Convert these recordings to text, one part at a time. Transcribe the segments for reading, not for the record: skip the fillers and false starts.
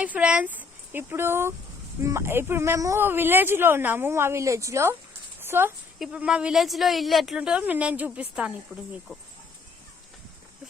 Hi friends, ఇప్పుడు మేము village లో ఉన్నాము. మా విలేజ్ లో ఇప్పుడు మా విలేజ్ లో ఇల్లు ఎట్లుంటుందో నేను చూపిస్తాను. ఇప్పుడు మీకు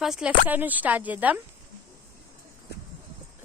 ఫస్ట్ లెఫ్ట్ సైడ్ నుంచి స్టార్ట్ చేద్దాం.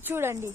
చూడండి,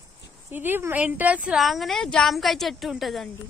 ఇది ఎంట్రన్స్ రాగానే జామకాయ చెట్టు ఉంటదండి.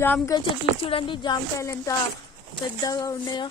జామకాయ చెట్లు చూడండి, జామకాయలు ఎంత పెద్దగా ఉన్నాయో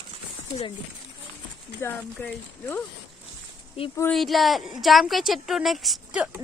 చూడండి. జామకాయలు ఇప్పుడు ఇట్లా జామకాయ చెట్టు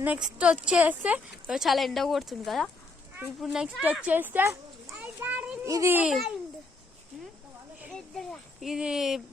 నెక్స్ట్ వచ్చేస్తే చాలా ఎండ కొడుతుంది కదా. ఇప్పుడు నెక్స్ట్ వచ్చేస్తే ఇది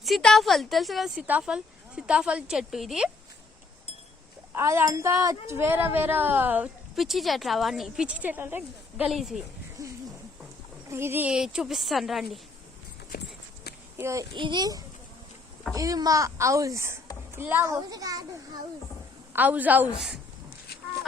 సీతాఫల్ తెలుసు కదా, సీతాఫల్ చెట్టు. ఇది అదంతా వేరే వేరే పిచ్చి చెట్లు, అవన్నీ పిచ్చి చెట్లు అంటే గలీజీ. ఇది చూపిస్తాను రండి. ఇది మా హౌస్. ఇలా హౌస్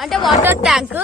అంటే వాటర్ ట్యాంక్.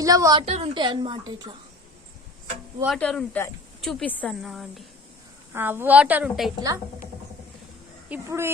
ఇలా వాటర్ ఉంటాయి అన్నమాట. ఇట్లా వాటర్ ఉంటాయి, చూపిస్తాను అండి. వాటర్ ఉంటాయి ఇట్లా. ఇప్పుడు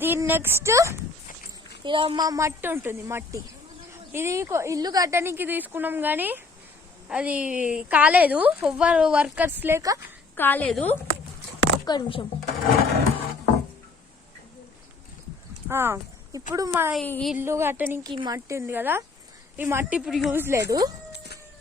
దీని నెక్స్ట్ ఇలా మా మట్టి ఉంటుంది. మట్టి ఇది ఇల్లు కట్టడానికి తీసుకున్నాం కానీ అది కాలేదు, ఎవ్వరు వర్కర్స్ లేక కాలేదు. ఒక్క నిమిషం. ఇప్పుడు మా ఇల్లు కట్టడానికి మట్టి ఉంది కదా, ఈ మట్టి ఇప్పుడు యూజ్ లేదు.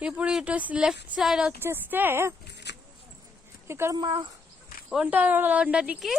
ఇప్పుడు ఇటు లెఫ్ట్ సైడ్ వచ్చేస్తే ఇక్కడ మా వండడానికి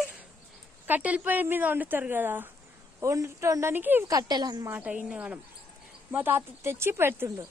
కట్టెల పొయ్యి మీద వండుతారు కదా, వండడానికి కట్టెలు అన్నమాట. ఇన్ని మనం మా తాత తెచ్చి పెడుతుండు.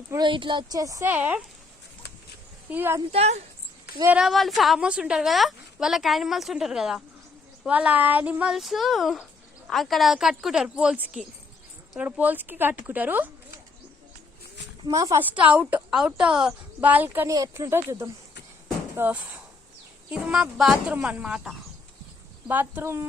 ఇప్పుడు ఇట్లా వచ్చేస్తే ఇదంతా వేరే వాళ్ళు ఫార్మర్స్ ఉంటారు కదా, వాళ్ళకి యానిమల్స్ ఉంటారు కదా, వాళ్ళ యానిమల్స్ అక్కడ కట్టుకుంటారు పోల్స్కి. అక్కడ పోల్స్కి కట్టుకుంటారు. మా ఫస్ట్ అవుట్ బాల్కనీ ఎట్లుంటో చూద్దాం. ఇది మా బాత్రూమ్ అన్నమాట. బాత్రూమ్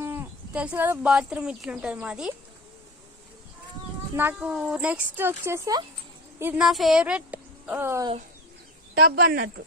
తెలుసు కదా, బాత్రూమ్ ఇట్లుంటుంది మాది. నాకు నెక్స్ట్ వచ్చేసి ఇది నా ఫేవరెట్ టబ్ అన్నట్టు.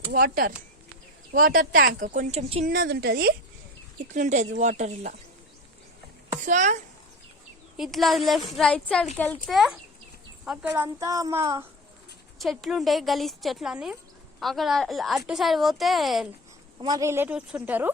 వాటర్ ట్యాంక్ కొంచెం చిన్నది ఉంటుంది, ఇట్లుంటుంది వాటర్. ఇలా సో ఇట్లా రైట్ సైడ్కి వెళ్తే అక్కడంతా మా చెట్లు ఉంటాయి, గలీజ్ చెట్లు అని. అక్కడ అటు సైడ్ పోతే మా రిలేటివ్స్ ఉంటారు.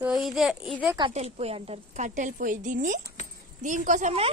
సో ఇదే కట్టెల పొయ్యి అంటారు. కట్టెల పొయ్యి దీనికోసమే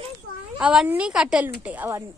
అవన్నీ కట్టెలు ఉంటాయి అవన్నీ.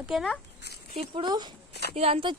ఓకేనా? ఇప్పుడు ఇదంతా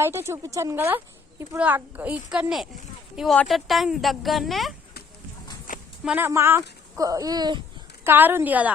బయట చూపించాను కదా. ఇప్పుడు ఇక్కడనే ఈ వాటర్ ట్యాంక్ దగ్గరనే మా ఈ కార్ ఉంది కదా,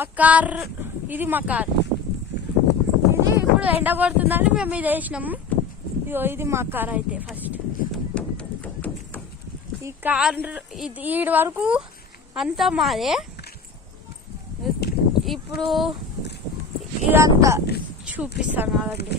ఆ కార్, ఇది మా కార్. ఇది ఇప్పుడు ఎండ పడుతుందని మేము ఇది వేసినాము. ఇది మా కార్. అయితే ఫస్ట్ ఈ కార్ ఈడి వరకు అంతా మాదే. ఇప్పుడు ఇదంతా చూపిస్తాను అలాంటి.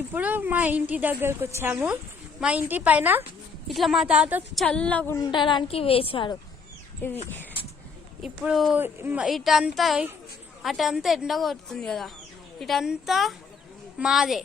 ఇప్పుడు మా ఇంటి దగ్గరకు వచ్చాము. మా ఇంటి పైన ఇట్లా మా తాత చల్లగా ఉండడానికి వేశాడు ఇది. ఇప్పుడు అటంతా ఎండ కొడుతుంది కదా, ఇటంతా మాదే.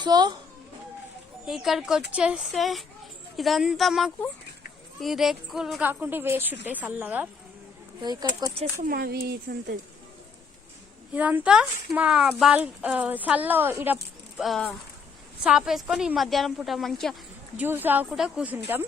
సో ఇక్కడికి వచ్చేస్తే ఇదంతా మాకు ఈ రేకులు కాకుండా వేసి ఉంటాయి చల్లగా. ఇక్కడికి వచ్చేస్తే మాది ఇది ఉంటుంది. ఇదంతా మా చల్ల ఇడ సాపేసుకొని ఈ మధ్యాహ్నం పూట మంచిగా జ్యూస్ తాగకుండా కూర్చుంటాం.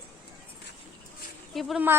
ఇప్పుడు మా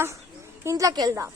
ఇంట్లోకి వెళ్దాం.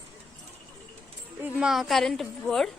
ఇది మా కరెంట్ బోర్డ్.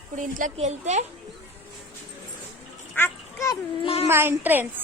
ఇప్పుడు ఇంట్లోకి వెళ్తే ఇది మా ఎంట్రెన్స్.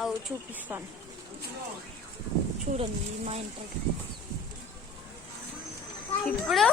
అవు చూపిస్తాను చూడండి. ఇది మా ఎంట్రెన్స్. ఇప్పుడు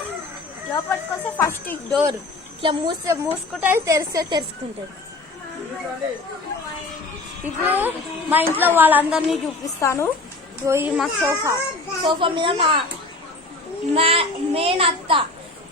లోపలికి వస్తే ఫస్ట్ ఈ డోర్ ఇట్లా మూసుకుంటే తెరుచుకుంటుంది. ఇప్పుడు మా ఇంట్లో వాళ్ళందరినీ చూపిస్తాను. ఇది మా సోఫా మీద మా మెయిన్ అత్త,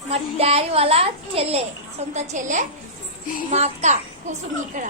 మా డాడీ వాళ్ళ సొంత చెల్లె, మా అక్క కూర్చుంది ఇక్కడ.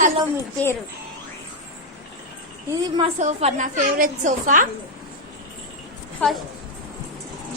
హలో, మీ పేరు? ఇది మా సోఫా, నా ఫేవరెట్ సోఫా. ఫస్ట్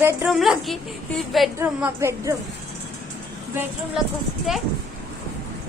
బెడ్రూమ్ లోకి, ఇది బెడ్రూమ్, మా బెడ్రూమ్ లోకి వస్తే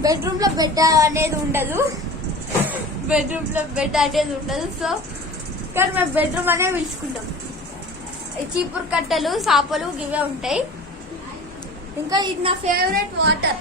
బెడ్రూమ్ లో బెడ్ అనేది ఉండదు. సో కానీ మేము బెడ్రూమ్ అనే పిలుచుకుంటాం. చీపురు కట్టెలు చేపలు ఇవే ఉంటాయి. ఇంకా ఇది నా ఫేవరెట్ వాటర్.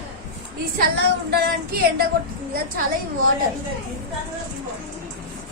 ఈ చల్లగా ఉండడానికి ఎండ కొట్టుతుంది కదా చాలా ఈ వాటర్.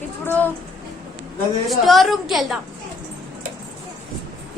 ఇప్పుడు స్టోర్ రూమ్కి వెళ్దాం.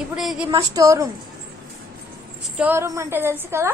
ఇప్పుడు ఇది మా స్టోర్ రూమ్. స్టోర్ రూమ్ అంటే తెలుసు కదా,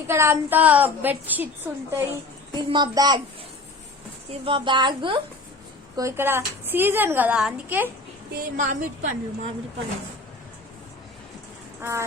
ఇక్కడ అంతా బెడ్షీట్స్ ఉంటాయి. ఇది మా బ్యాగ్. ఇక్కడ సీజన్ కదా అందుకే ఇది మామిడి పండ్లు.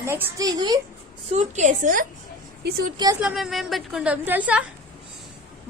నెక్స్ట్ ఇది సూట్ కేసు. ఈ సూట్ కేసులో మేము ఏం పెట్టుకుంటాం తెలుసా,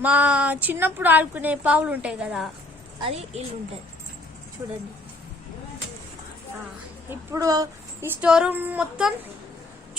మా చిన్నప్పుడు ఆడుకునే పావులు ఉంటాయి కదా, అది ఇల్లు ఉంటుంది చూడండి. ఇప్పుడు ఈ స్టోర్ రూమ్ మొత్తం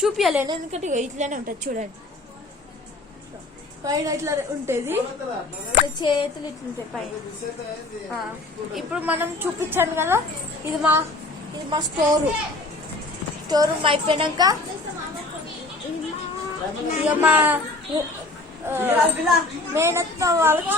చూపించలేను ఎందుకంటే ఇట్లానే ఉంటుంది చూడండి. పైన ఇట్లా ఉంటుంది, చేతులు ఇట్లుంటాయి పైన. ఇప్పుడు మనం చూపించాను కదా, ఇది మా స్టోర్ రూమ్ అయిపోయినాక ఇక మా మేనత్త వాళ్ళకి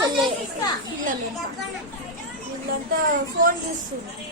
వీళ్ళంతా ఫోన్ చూస్తున్నారు.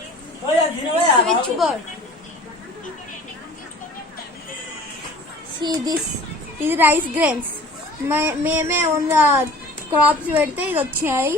Switch board. ఇది రైస్ గ్రెయిన్స్. మేమే ఉన్న క్రాప్స్ పెడితే ఇది వచ్చాయి.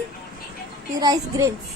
ఇది రైస్ గ్రెయిన్స్.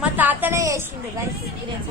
మా తాతనే చేసిండు రైస్ గ్రెయిన్స్.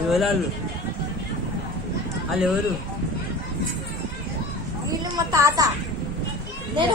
వీళ్ళు మా తాత. నేను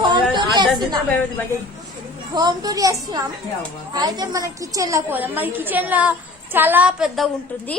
హోమ్ టూర్ చేస్తున్నాం. అయితే మన కిచెన్ లో పోదాం. మన కిచెన్ లో చాలా పెద్దగా ఉంటుంది.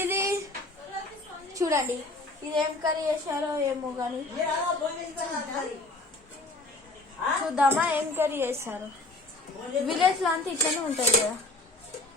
ఇది చూడండి, ఇది ఏం కర్రీ చేశారో ఏమో కానీ చూద్దామా ఏం కర్రీ చేశారు. విలేజ్ లో అంతా ఇట్లనే ఉంటుంది కదా.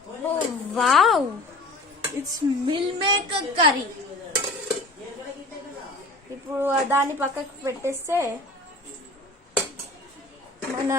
Oh wow, it's meal maker curry. ఇప్పుడు దాన్ని పక్కకు పెట్టేస్తే మన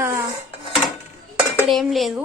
ఇక్కడ ఏం లేదు.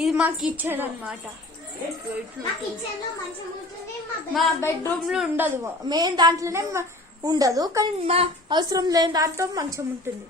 ఇది మా కిచెన్ అన్నమాట. మా బెడ్రూమ్ లో ఉండదు, మెయిన్ దాంట్లోనే ఉండదు, కానీ మా అవసరం లేని దాంట్లో మంచం ఉంటుంది.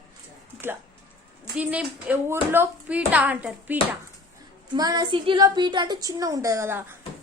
ఇట్లా దీన్ని ఊర్లో పీట అంటారు. పీట. మన సిటీలో పీట అంటే చిన్న ఉంటది కదా,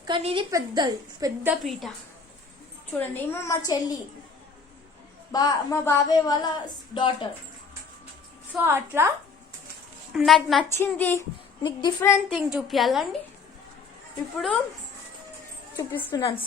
కానీ ఇది పెద్ద పీట. చూడండి, ఏమో మా చెల్లి మా బాబాయ్ వాళ్ళ డాటర్. సో అట్లా నాకు నచ్చింది. నీకు డిఫరెంట్ థింగ్ చూపించాలండి. ఇప్పుడు చూపిస్తున్నాను.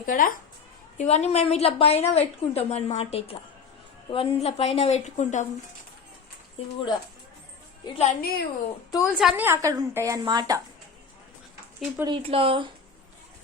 ఇక్కడ ఇవన్నీ మేము ఇట్లా పైన పెట్టుకుంటాం అన్నమాట. ఇవన్నీ ఇట్లా పైన పెట్టుకుంటాం. ఇవి కూడా ఇట్లా అన్ని టూల్స్ అన్నీ అక్కడ ఉంటాయి అన్నమాట. ఇప్పుడు ఇట్లా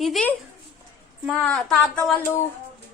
ఇది మా తాత వాళ్ళు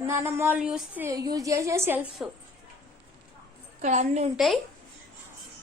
నానమ్మ వాళ్ళు యూజ్ చేసే సెల్ఫ్స్ ఇక్కడ అన్నీ ఉంటాయి.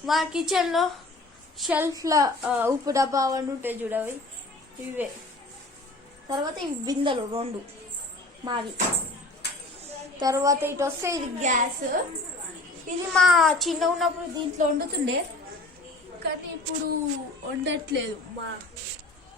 మా కిచెన్లో షెల్ఫ్ల ఉప్పు డబ్బా అవన్నీ ఉంటాయి చూడవి, ఇవే. తర్వాత ఇవి బిందెలు 2 మావి. తర్వాత ఇటు వస్తే ఇది గ్యాస్. ఇది మా చిన్న ఉన్నప్పుడు దీంట్లో వండుతుండే, కానీ ఇప్పుడు వండట్లేదు.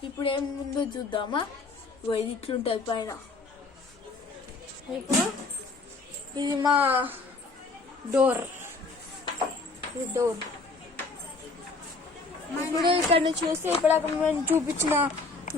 ఇప్పుడు ఏం ముందు చూద్దామా. ఇది ఇట్లుంటుంది పైన. ఇప్పుడు ఇది మా డోర్. ఇప్పుడు ఇక్కడ నుంచి చూస్తే ఇప్పుడు అక్కడ మేము చూపించిన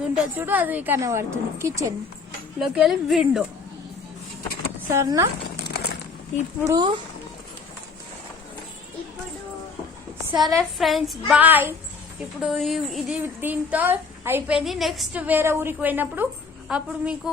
ఉంటుంది చూడు, అది కనబడుతుంది. కిచెన్ లోకి వెళ్ళి విండో. సరేనా? ఇప్పుడు సరే ఫ్రెండ్స్, బాయ్. ఇప్పుడు ఇది దీంతో అయిపోయింది. నెక్స్ట్ వేరే ఊరికి పోయినప్పుడు అప్పుడు మీకు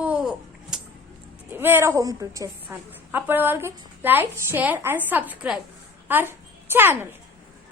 వేరే హోమ్ టూర్ చేస్తాను. అప్పటి వరకు like, share and subscribe our channel.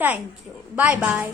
Thank you. Bye bye.